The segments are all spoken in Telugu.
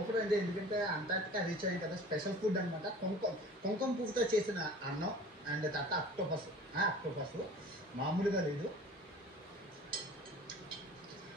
సూపర్ అండి. ఎందుకంటే అంటార్టికా రీచ్ అయ్యాం కదా! స్పెషల్ ఫుడ్ అనమాట. కుంకుమ పువ్వుతో చేసిన అన్నం అండ్ తర్వాత అక్టోపస్. అక్టోపస్ మామూలుగా లేదు.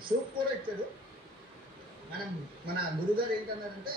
సూప్ కూడా ఇచ్చాడు. మన గురుగారు ఏంటన్నారంటే,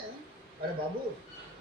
"అరే బాబు,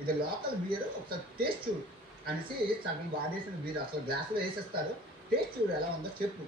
ఇది లోకల్ బియర్, ఒకసారి టేస్ట్ చూడు" అనేసి సగం వాడేసిన బీర్ అసలు గ్లాసులో వేసేస్తారు. "టేస్ట్ చూడు ఎలా ఉందో చెప్పు,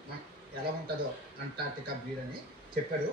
ఎలా ఉంటుందో అంటార్టికా బీర్" అని చెప్పాడు.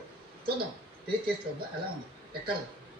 చూద్దాం, టేస్ట్ చేసి చూద్దాం ఎలా ఉంది.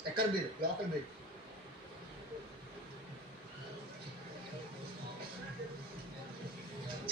ఎక్కడ బీర్, లోకల్ బీర్.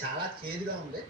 చాలా చేదుగా ఉంది,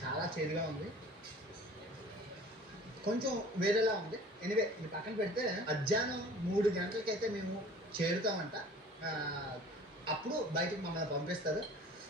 చాలా చేదుగా ఉంది, కొంచెం వేరేలా ఉంది. ఎనివే ఇది పక్కన పెడితే మధ్యాహ్నం 3 గంటలకైతే మేము చేరుతామంట. అప్పుడు బయటకు మమ్మల్ని పంపిస్తారు.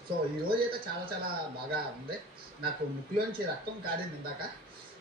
సో ఈ రోజైతే చాలా చాలా బాగా ఉంది. నాకు ముక్కులోంచి రక్తం కారింది ఇందాక.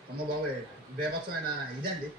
అమ్మ బాబోయ్, బీభత్సమైన ఇదండి.